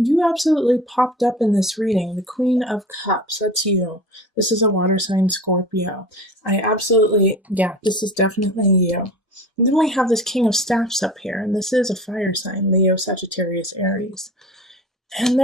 You absolutely popped up in this reading. The Queen of Cups, that's you. This is a water sign Scorpio. Yeah, this is definitely you. And then we have this King of Staffs up here, and this is a fire sign, Leo, Sagittarius, Aries. And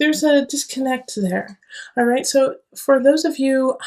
there's a disconnect there. All right, so for those of you,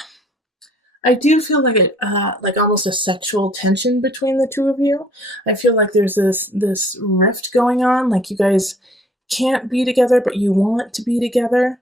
I do feel like almost a sexual tension between the two of you. I feel like there's this rift going on, like you guys can't be together, but you want to be together.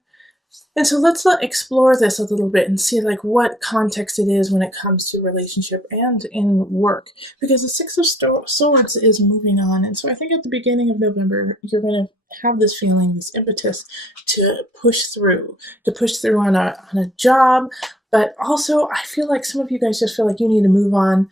And so let's explore this a little bit and see like what context it is when it comes to relationship and in work, because the Six of Swords is moving on. And so I think at the beginning of November, you're going to have this feeling, this impetus to push through on a job. But also, I feel like some of you guys just feel like you need to move on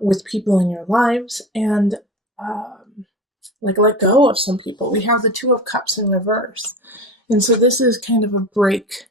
with people in your lives and like let go of some people. We have the Two of Cups in reverse. And so this is kind of a break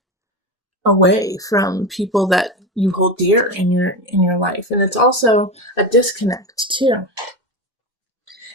away from people that you hold dear in your life. And it's also a disconnect too.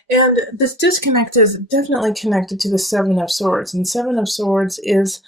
And this disconnect is definitely connected to the Seven of Swords. And Seven of Swords is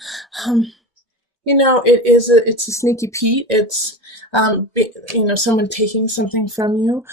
it's a sneaky Pete. It's, someone taking something from you,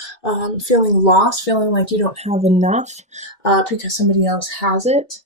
feeling lost, feeling like you don't have enough because somebody else has it.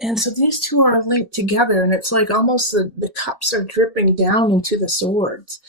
And so these two are linked together, and it's like almost the cups are dripping down into the swords.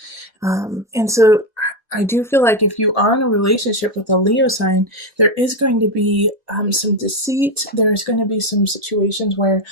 And so I do feel like if you are in a relationship with a Leo sign, there is going to be some deceit. There's going to be some situations where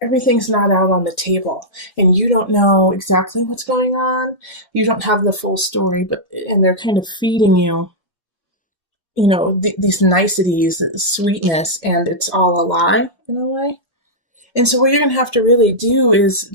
everything's not out on the table and you don't know exactly what's going on. You don't have the full story, and they're kind of feeding you, these niceties, sweetness, and it's all a lie in a way. And so what you're going to have to really do is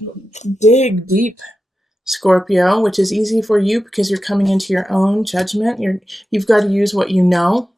dig deep, Scorpio, which is easy for you because you're coming into your own judgment. You've got to use what you know.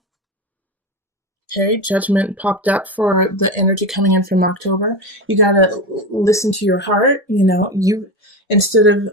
Okay, judgment popped up for the energy coming in from October. You gotta listen to your heart. You instead of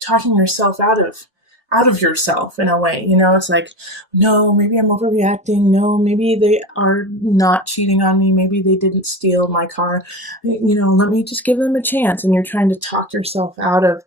talking yourself out of yourself in a way. It's like, no, maybe I'm overreacting. No, maybe they are not cheating on me. Maybe they didn't steal my car. Let me just give them a chance. And you're trying to talk yourself out of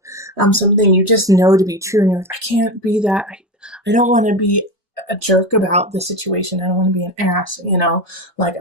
something you just know to be true. And you're like, I can't be that. I don't want to be a jerk about the situation. I don't want to be an ass, like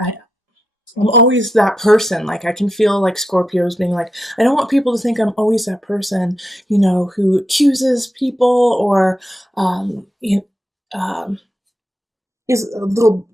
I'm always that person. Like I can feel like Scorpios being like, I don't want people to think I'm always that person, who accuses people or is a little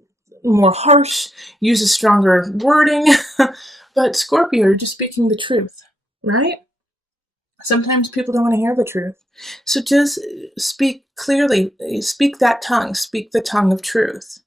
more harsh, uses stronger wording. But Scorpio, you're just speaking the truth, right? Sometimes people don't want to hear the truth. So just speak clearly, speak that tongue, speak the tongue of truth.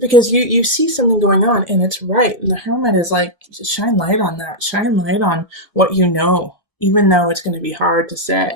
Because you see something going on and it's right. And the Hermit is like, shine light on that. Shine light on what you know, even though it's going to be hard to say.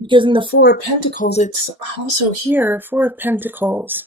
Because in the Four of Pentacles, it's also here, Four of Pentacles.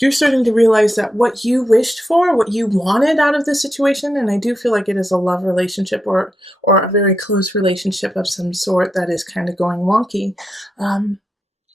You're starting to realize that what you wished for, what you wanted out of this situation, and I do feel like it is a love relationship or a very close relationship of some sort that is kind of going wonky.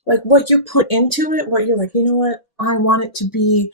Like what you put into it, what you're like, you know what, I want it to be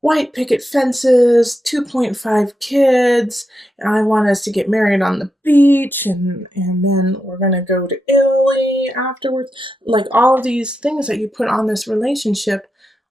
white picket fences, 2.5 kids. I want us to get married on the beach and then we're going to go to Italy afterwards. Like all of these things that you put on this relationship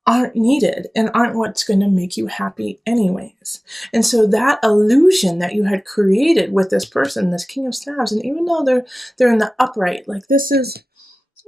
aren't needed and aren't what's going to make you happy anyways. And so that illusion that you had created with this person, this King of Staves, and even though they're in the upright, like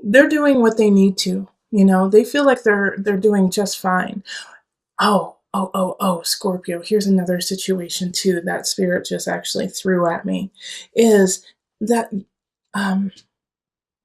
they're doing what they need to, they feel like they're doing just fine. Oh, Scorpio, here's another situation too that Spirit just actually threw at me, is that,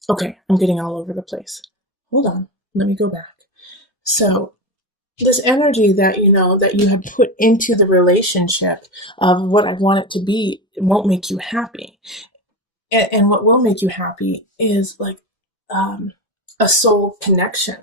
okay, I'm getting all over the place. Hold on, let me go back. So this energy that, that you have put into the relationship of what I want it to be, it won't make you happy. And what will make you happy is like a soul connection.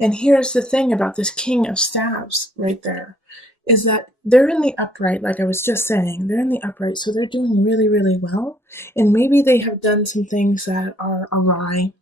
And here's the thing about this King of Staves right there, is that they're in the upright, like I was just saying, they're in the upright, so they're doing really, really well. And maybe they have done some things that are awry.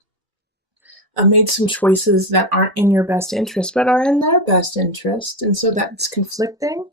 made some choices that aren't in your best interest, but are in their best interest, and so that's conflicting.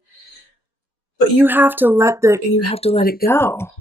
But you have to let it go.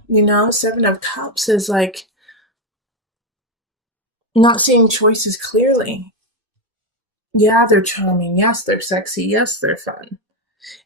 Seven of Cups is like not seeing choices clearly. Yeah, they're charming. Yes, they're sexy. Yes, they're fun.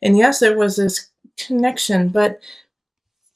And yes, there was this connection, but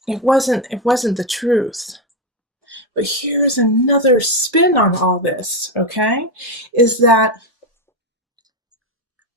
it wasn't the truth. But here's another spin on all this, okay? Is that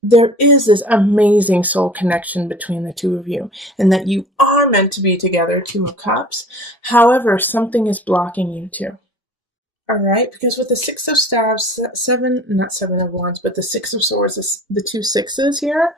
there is this amazing soul connection between the two of you, and that you are meant to be together, Two of Cups. However, something is blocking you two. All right, because with the Six of Staves, not Seven of Wands, but the Six of Swords, the two sixes here,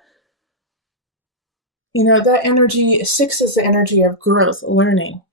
that energy, six is the energy of growth, learning,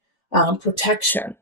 protection.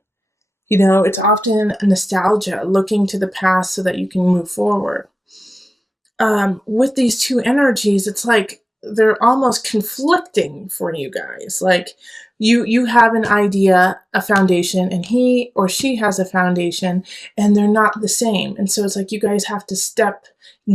It's often nostalgia, looking to the past so that you can move forward. With these two energies, it's like they're almost conflicting for you guys. Like you have an idea, a foundation, and he or she has a foundation, and they're not the same. And so it's like you guys have to step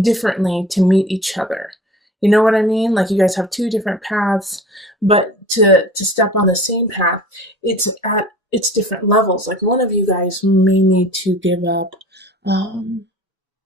differently to meet each other. You know what I mean? Like you guys have two different paths, but to step on the same path, it's different levels. Like one of you guys may need to give up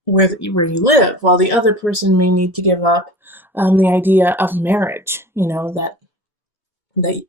where you live, while the other person may need to give up the idea of marriage. That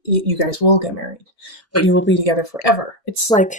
you guys will get married, but you will be together forever. It's like,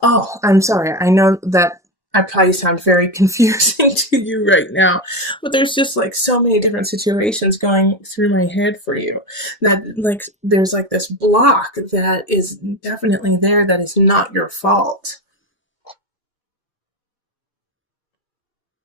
oh, I'm sorry. I know that I probably sound very confusing to you right now, but there's just like so many different situations going through my head for you that like there's like this block that is definitely there that is not your fault.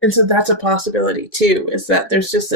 And so that's a possibility too, is that there's just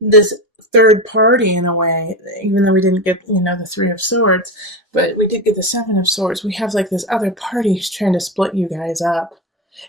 this third party in a way, even though we didn't get, the Three of Swords, but we did get the Seven of Swords. We have like this other party who's trying to split you guys up.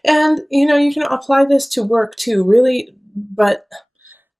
And, you can apply this to work too, really, but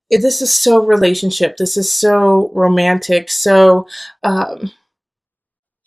this is so relationship. This is so romantic, so about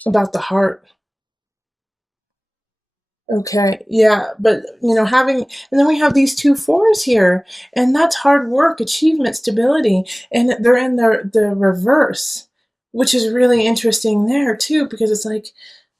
the heart. Okay, yeah, but and then we have these two fours here, and that's hard work, achievement, stability, and they're in the reverse, which is really interesting there too, because it's like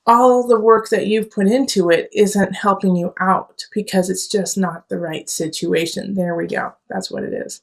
all the work that you've put into it isn't helping you out because it's just not the right situation. There we go. That's what it is.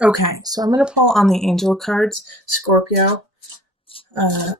Okay, so I'm going to pull on the angel cards, Scorpio.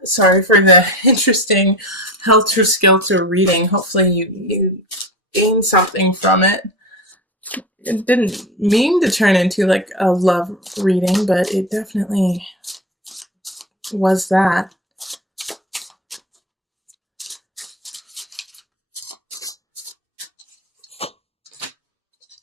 Sorry for the interesting helter-skelter reading. Hopefully you gain something from it. It didn't mean to turn into like a love reading, but it definitely was that.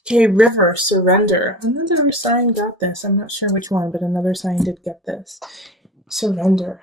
Okay, River, Surrender. Another sign got this. I'm not sure which one, but another sign did get this. Surrender.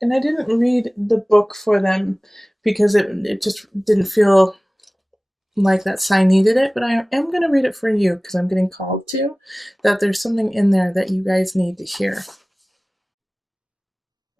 And I didn't read the book for them because it just didn't feel like that sign needed it, but I am going to read it for you because I'm getting called to, that there's something in there that you guys need to hear.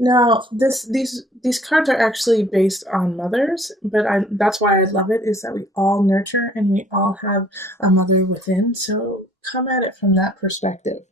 Now, these cards are actually based on mothers, but that's why I love it, is that we all nurture and we all have a mother within, so come at it from that perspective.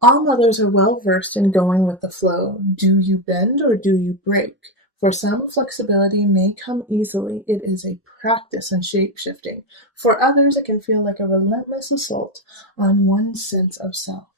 All mothers are well versed in going with the flow. Do you bend or do you break? For some, flexibility may come easily. It is a practice in shape-shifting. For others, it can feel like a relentless assault on one's sense of self.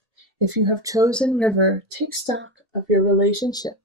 If you have chosen River, take stock of your relationship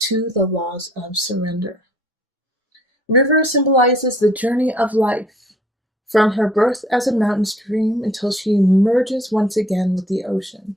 to the laws of surrender. River symbolizes the journey of life, from her birth as a mountain stream until she merges once again with the ocean.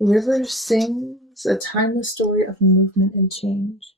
River sings a timeless story of movement and change.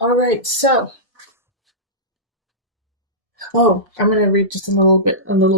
All right, so I'm going to read just a little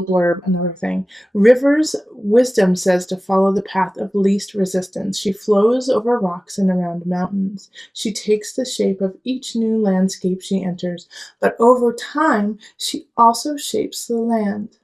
blurb, another thing. River's wisdom says to follow the path of least resistance. She flows over rocks and around mountains. She takes the shape of each new landscape she enters, but over time, she also shapes the land.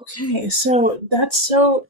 Okay, so that's so...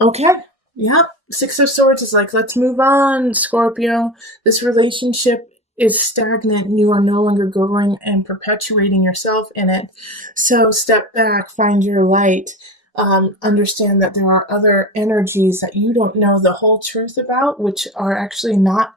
Okay, yeah. Six of Swords is like, let's move on, Scorpio. This relationship is stagnant and you are no longer growing and perpetuating yourself in it. So step back, find your light, understand that there are other energies that you don't know the whole truth about, which are actually not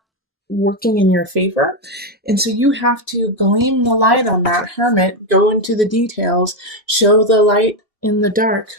working in your favor. And so you have to gleam the light on that, hermit, go into the details, show the light in the dark,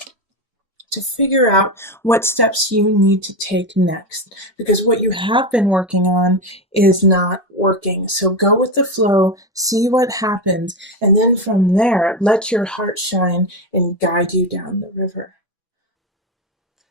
to figure out what steps you need to take next, because what you have been working on is not working. So go with the flow, see what happens, and then from there, let your heart shine and guide you down the river.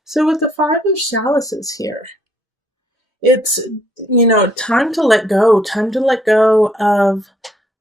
So with the Five of Chalices here, it's, time to let go of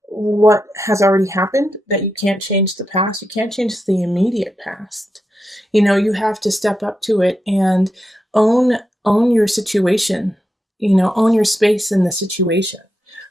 what has already happened, that you can't change the past. You can't change the immediate past. You have to step up to it and own your situation, own your space in the situation.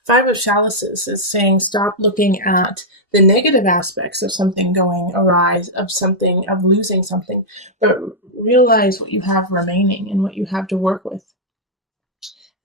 Five of Chalices is saying stop looking at the negative aspects of something going awry, of losing something, but realize what you have remaining and what you have to work with,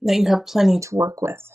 that you have plenty to work with.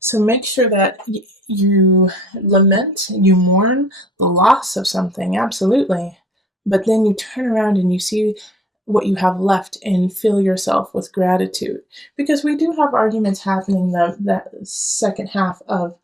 So make sure that you lament, you mourn the loss of something, absolutely. But then you turn around and you see what you have left and fill yourself with gratitude. Because we do have arguments happening that second half of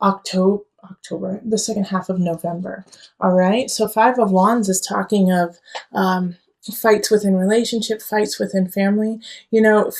October, the second half of November. All right. So Five of Wands is talking of fights within relationship, fights within family.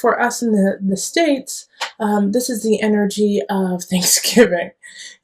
For us in the States, this is the energy of Thanksgiving,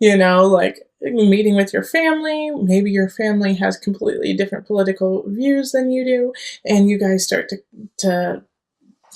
like meeting with your family. Maybe your family has completely different political views than you do, and you guys start to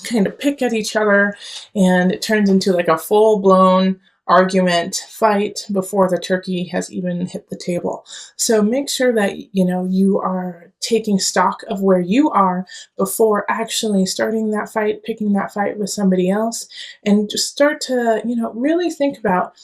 kind of pick at each other, and it turns into like a full-blown argument, fight before the turkey has even hit the table. So make sure that you are taking stock of where you are before actually starting that fight, picking that fight with somebody else, and just start to really think about,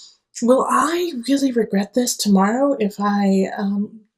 will I really regret this tomorrow if I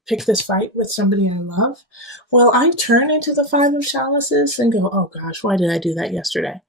pick this fight with somebody I love? Will I turn into the Five of Chalices and go, oh gosh, why did I do that yesterday,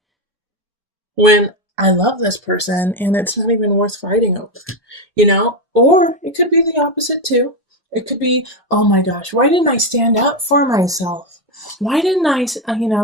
when I love this person and it's not even worth fighting over, Or it could be the opposite too. It could be, oh my gosh, why didn't I stand up for myself? Why didn't I,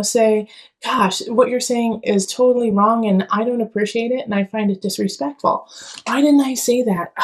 say, gosh, what you're saying is totally wrong and I don't appreciate it and I find it disrespectful. Why didn't I say that?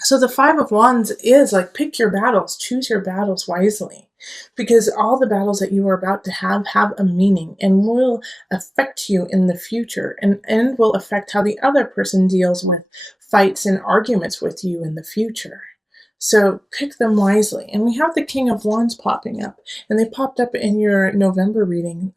So the Five of Wands is like, pick your battles, choose your battles wisely, because all the battles that you are about to have a meaning and will affect you in the future, and will affect how the other person deals with fights and arguments with you in the future. So pick them wisely. And we have the King of Wands popping up, and they popped up in your November reading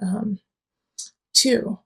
too.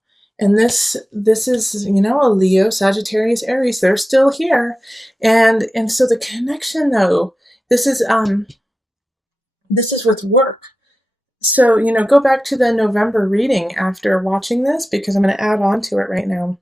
And this is, a Leo, Sagittarius, Aries. They're still here. And so the connection though, this is with work. So, go back to the November reading after watching this, because I'm going to add on to it right now.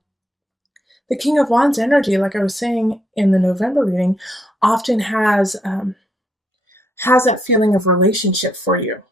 The King of Wands energy, like I was saying in the November reading, often has that feeling of relationship for you,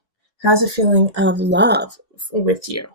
has a feeling of love with you.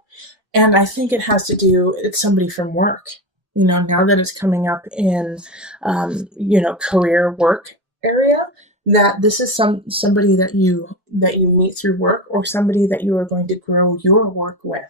And I think it has to do, it's somebody from work, now that it's coming up in, career work area, that this is somebody that you meet through work, or somebody that you are going to grow your work with.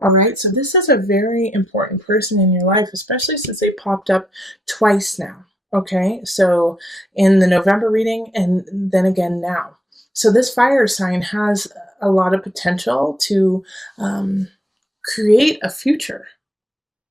All right. So this is a very important person in your life, especially since they popped up twice now. Okay. So in the November reading, and then again now. So this fire sign has a lot of potential to, create a future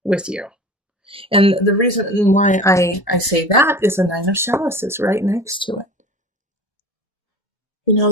with you. And the reason why I say that is the Nine of Chalices right next to it.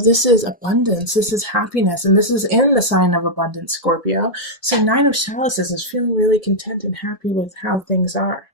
This is abundance, this is happiness, and this is in the sign of abundance, Scorpio. So Nine of Chalices is feeling really content and happy with how things are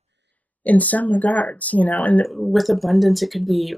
in some regards, and with abundance, it could be,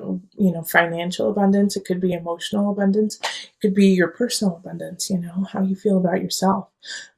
financial abundance, it could be emotional abundance, it could be your personal abundance, how you feel about yourself.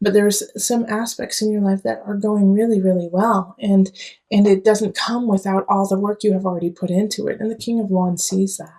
But there's some aspects in your life that are going really, really well, and it doesn't come without all the work you have already put into it. And the King of Wands sees that.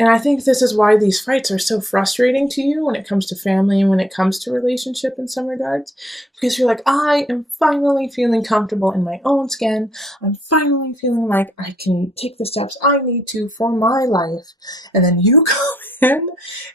And I think this is why these fights are so frustrating to you when it comes to family and when it comes to relationship in some regards. Because you're like, I am finally feeling comfortable in my own skin. I'm finally feeling like I can take the steps I need to for my life. And then you come in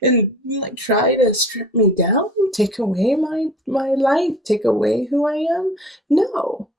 and you like try to strip me down, take away my light, take away who I am. No.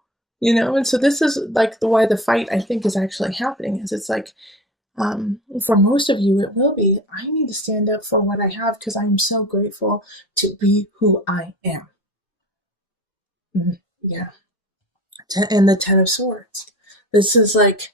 And so this is like why the fight I think is actually happening is it's like, for most of you, it will be, I need to stand up for what I have because I'm so grateful to be who I am. Yeah. And the Ten of Swords. This is like,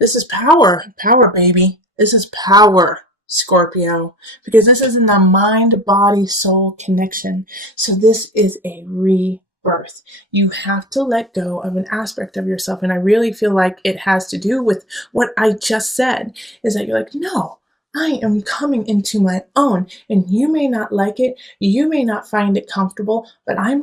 this is power. Power, baby. This is power, Scorpio. Because this is in the mind, body, soul connection. So this is a rebirth. You have to let go of an aspect of yourself. And I really feel like it has to do with what I just said, is that you're like, no, I am coming into my own, and you may not like it, you may not find it comfortable, but I'm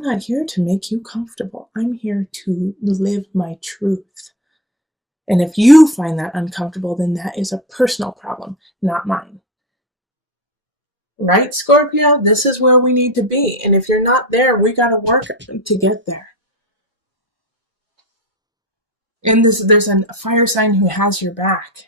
not here to make you comfortable. I'm here to live my truth. And if you find that uncomfortable, then that is a personal problem, not mine. Right, Scorpio? This is where we need to be. And if you're not there, we got to work to get there. And there's a fire sign who has your back.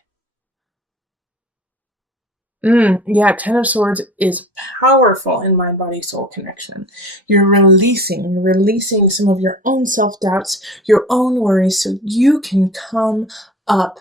Yeah, Ten of Swords is powerful in mind, body, soul connection. You're releasing some of your own self-doubts, your own worries, so you can come up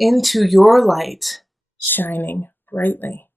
into your light, shining brightly.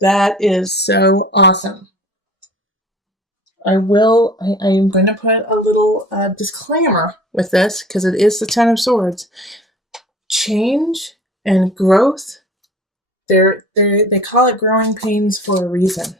That is so awesome. I am going to put a little disclaimer with this, because it is the Ten of Swords. Change and growth, they call it growing pains for a reason.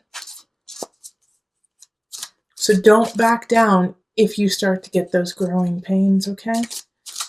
So don't back down if you start to get those growing pains, okay?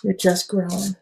You're just growing.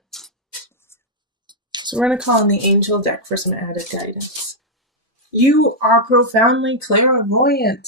So we're going to call in the angel deck for some added guidance. You are profoundly clairvoyant.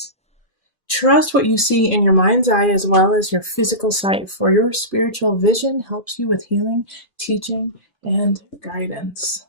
Trust what you see in your mind's eye as well as your physical sight, for your spiritual vision helps you with healing, teaching, and guidance.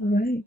All right.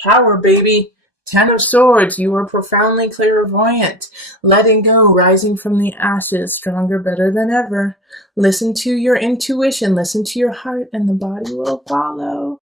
Power, baby. Ten of Swords, you are profoundly clairvoyant. Letting go, rising from the ashes, stronger, better than ever. Listen to your intuition, listen to your heart, and the body will follow.